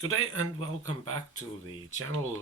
Good day and welcome back to the channel.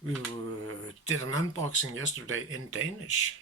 We did an unboxing yesterday in Danish,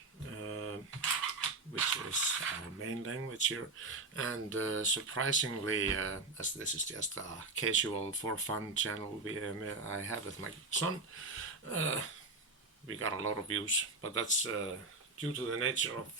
which is our main language here, and surprisingly, as this is just a casual for fun channel I have with my son, we got a lot of views, but that's due to the nature of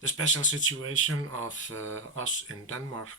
the special situation of us in Denmark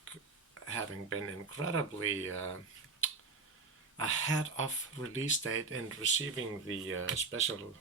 having been incredibly ahead of release date and receiving the special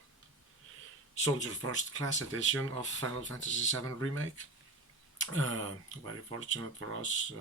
Soldier First Class edition of Final Fantasy VII Remake. Very fortunate for us,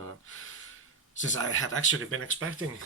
since I had actually been expecting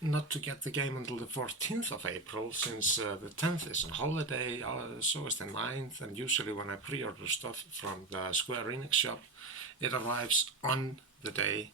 not to get the game until the 14th of April, since the 10th is a holiday, so is the 9th, and usually when I pre-order stuff from the Square Enix shop, it arrives on the day,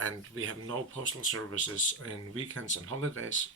and we have no postal services in weekends and holidays.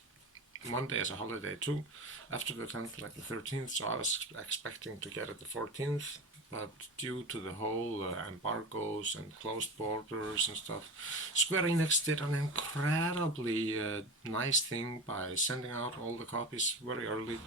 Monday is a holiday too, after the 10th, like the 13th, so I was expecting to get it the 14th, but due to the whole embargoes and closed borders and stuff, Square Enix did an incredibly nice thing by sending out all the copies very early,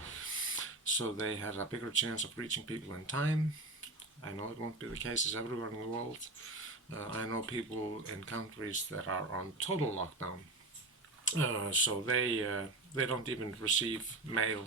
so they had a bigger chance of reaching people in time. I know it won't be the case everywhere in the world. I know people in countries that are on total lockdown, so they don't even receive mail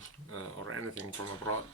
or anything from abroad.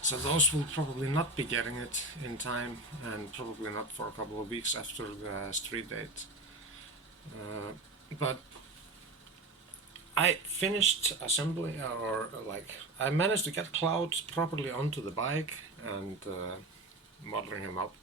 So those will probably not be getting it in time, and probably not for a couple of weeks after the street date. But I finished assembly, or like I managed to get Cloud properly onto the bike and modeling him up.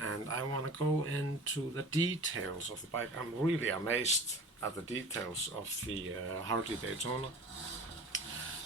And I want to go into the details of the bike. I'm really amazed at the details of the Harley Daytona.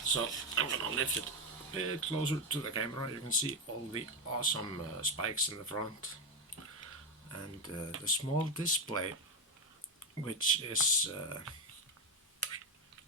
So I'm gonna lift it a bit closer to the camera. You can see all the awesome spikes in the front, and the small display, which is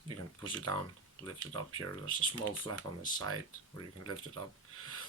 you can push it down, lift it up here. There's a small flap on the side where you can lift it up.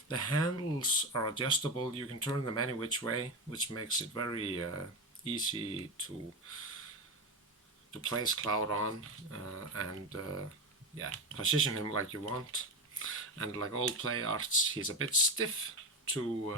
The handles are adjustable. You can turn them any which way, which makes it very easy to place Cloud on and yeah, position him like you want. And like all play arts, he's a bit stiff to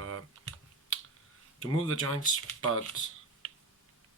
move the joints, but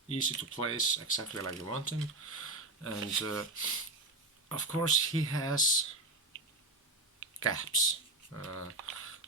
easy to place exactly like you want him. And of course he has gaps,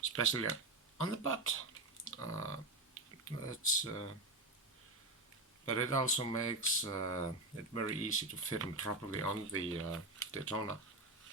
especially on the butt. That's but it also makes it very easy to fit him properly on the Daytona.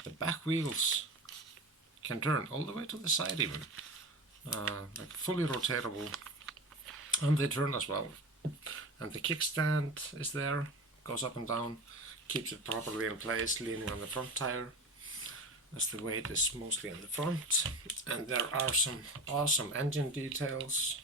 The back wheels can turn all the way to the side even, like fully rotatable, and they turn as well. And the kickstand is there, goes up and down, keeps it properly in place, leaning on the front tire, as the weight is mostly in the front. And there are some awesome engine details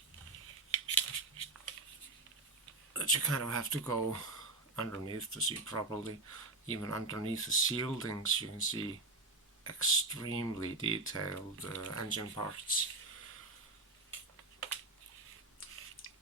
that you kind of have to go underneath to see properly. Even underneath the shieldings you can see extremely detailed engine parts.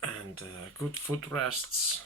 And good footrests.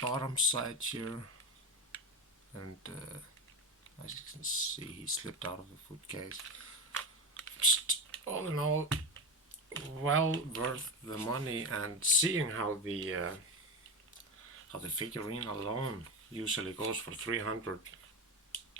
Bottom side here, and as you can see, he slipped out of the foot case. Just all in all, well worth the money. And seeing how the figurine alone usually goes for 300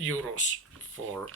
euros for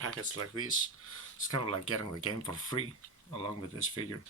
packets like these, it's kind of like getting the game for free along with this figure.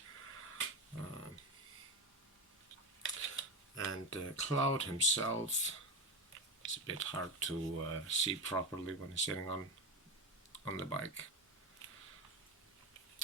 And Cloud himself is a bit hard to see properly when he's sitting on the bike.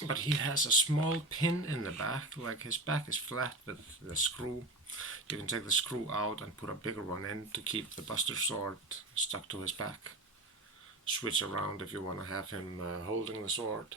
But he has a small pin in the back, like his back is flat with the screw. You can take the screw out and put a bigger one in to keep the Buster Sword stuck to his back. Switch around if you want to have him holding the sword,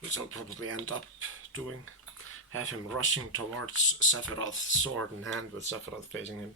which I'll probably end up doing. Have him rushing towards Sephiroth, sword in hand with Sephiroth facing him.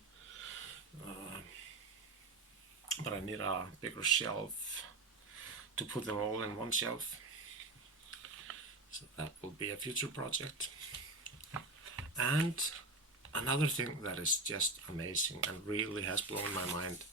But I need a bigger shelf to put them all in one shelf. So that will be a future project. And another thing that is just amazing and really has blown my mind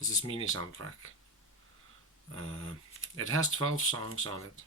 is this mini soundtrack. It has 12 songs on it,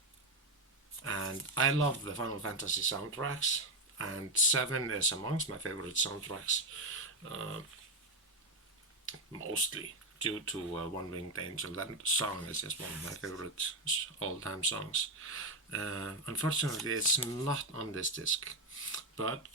and I love the Final Fantasy soundtracks, and 7 is amongst my favorite soundtracks, uh, mostly due to One Winged Angel. That song is just one of my favorite all-time songs. Unfortunately, it's not on this disc, but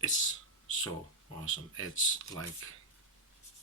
it's so awesome. It's like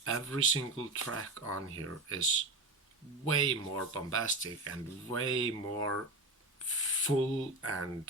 every single track on here is way more bombastic and way more full and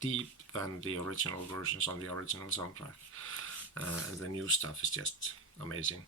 deep than the original versions on the original soundtrack. And the new stuff is just amazing.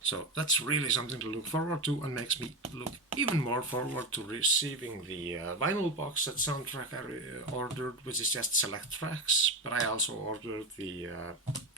So that's really something to look forward to, and makes me look even more forward to receiving the vinyl box set soundtrack I ordered, which is just select tracks. But I also ordered the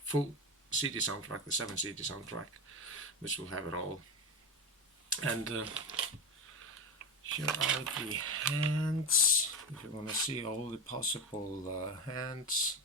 full CD soundtrack, the 7 CD soundtrack, which will have it all. And here are the hands, if you want to see all the possible hands.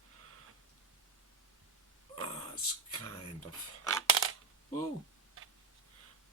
It's kind of... Whoa!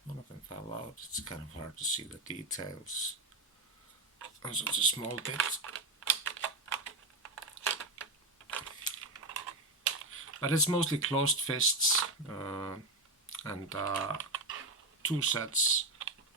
One of them fell out. It's kind of hard to see the details. Also, it's a small bit. But it's mostly closed fists, and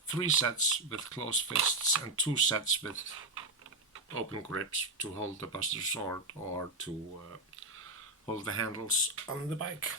3 sets with closed fists, and 2 sets with open grips to hold the Buster Sword or to hold the handles on the bike.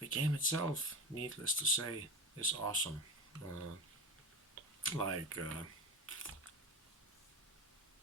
The game itself, needless to say, is awesome. I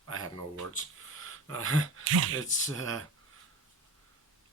have no words. It's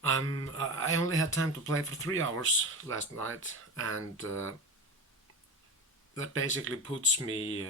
I only had time to play for 3 hours last night, and that basically puts me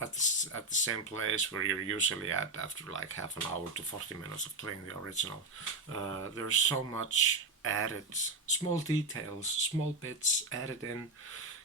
at the same place where you're usually at after like half an hour to 40 minutes of playing the original. There's so much added, small details, small bits added in,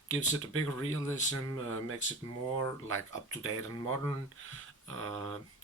gives it a bigger realism, makes it more like up to date and modern,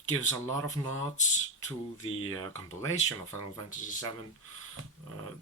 gives a lot of nods to the compilation of Final Fantasy VII.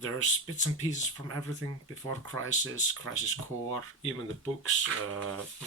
There's bits and pieces from everything before Crisis, Crisis Core, even the books,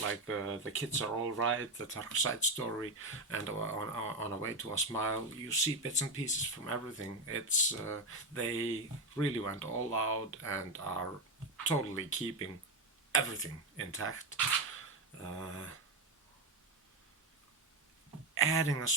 like The Kids Are All Right, the Dark Side story, and on A Way to a Smile. You see bits and pieces from everything. It's they really went all out and are totally keeping everything intact. Adding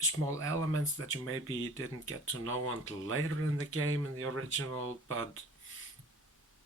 small elements that you maybe didn't get to know until later in the game in the original, but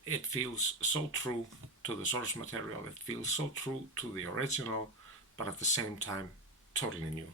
it feels so true to the source material, it feels so true to the original, but at the same time totally new.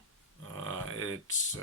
It's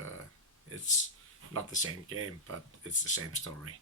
not the same game, but it's the same story,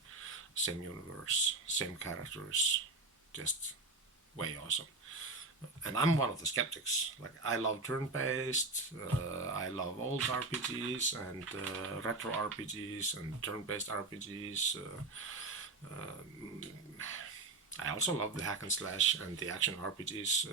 same universe, same characters, just way awesome. And I'm one of the skeptics. Like, I love turn-based, I love old RPGs and retro RPGs and turn-based RPGs. I also love the hack and slash and the action RPGs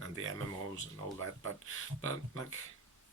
and the MMOs and all that. But like,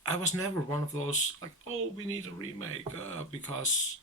I was never one of those like, oh, we need a remake, because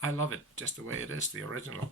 I love it just the way it is, the original.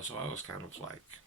So I was kind of like,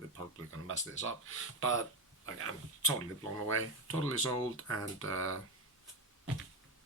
they're probably gonna mess this up, but like, I'm totally blown away, totally sold, and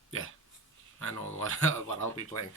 yeah, I know what I'll be playing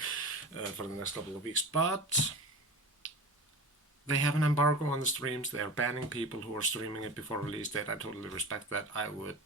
for the next couple of weeks. But they have an embargo on the streams. They are banning people who are streaming it before release date. I totally respect that. I would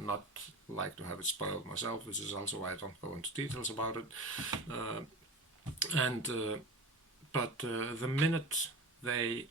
not like to have it spoiled myself, which is also why I don't go into details about it. But the minute they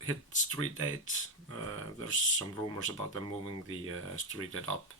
hit street date, there's some rumors about them moving the street date up.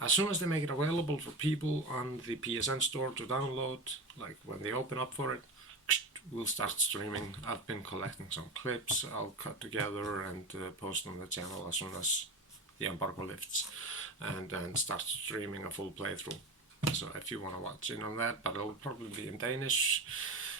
As soon as they make it available for people on the PSN store to download, like when they open up for it, we'll start streaming. I've been collecting some clips I'll cut together and post on the channel as soon as the embargo lifts, and start streaming a full playthrough. So if you want to watch in on that, but it'll probably be in Danish.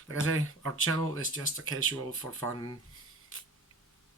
Like I say, our channel is just a casual for fun,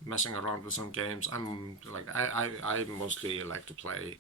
messing around with some games. I'm like, I mostly like to play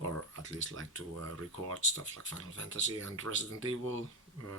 or at least like to record stuff like Final Fantasy and Resident Evil.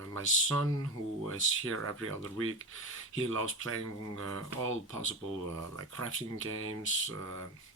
My son, who is here every other week, he loves playing all possible like crafting games,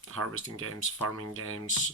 harvesting games, farming games,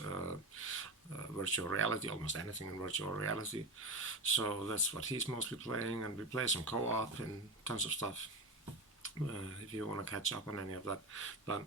virtual reality, almost anything in virtual reality. So that's what he's mostly playing, and we play some co-op and tons of stuff. If you want to catch up on any of that, but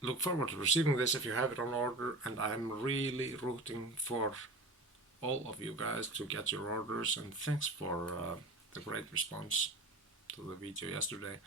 look forward to receiving this if you have it on order, and I'm really rooting for all of you guys to get your orders, and thanks for the great response to the video yesterday.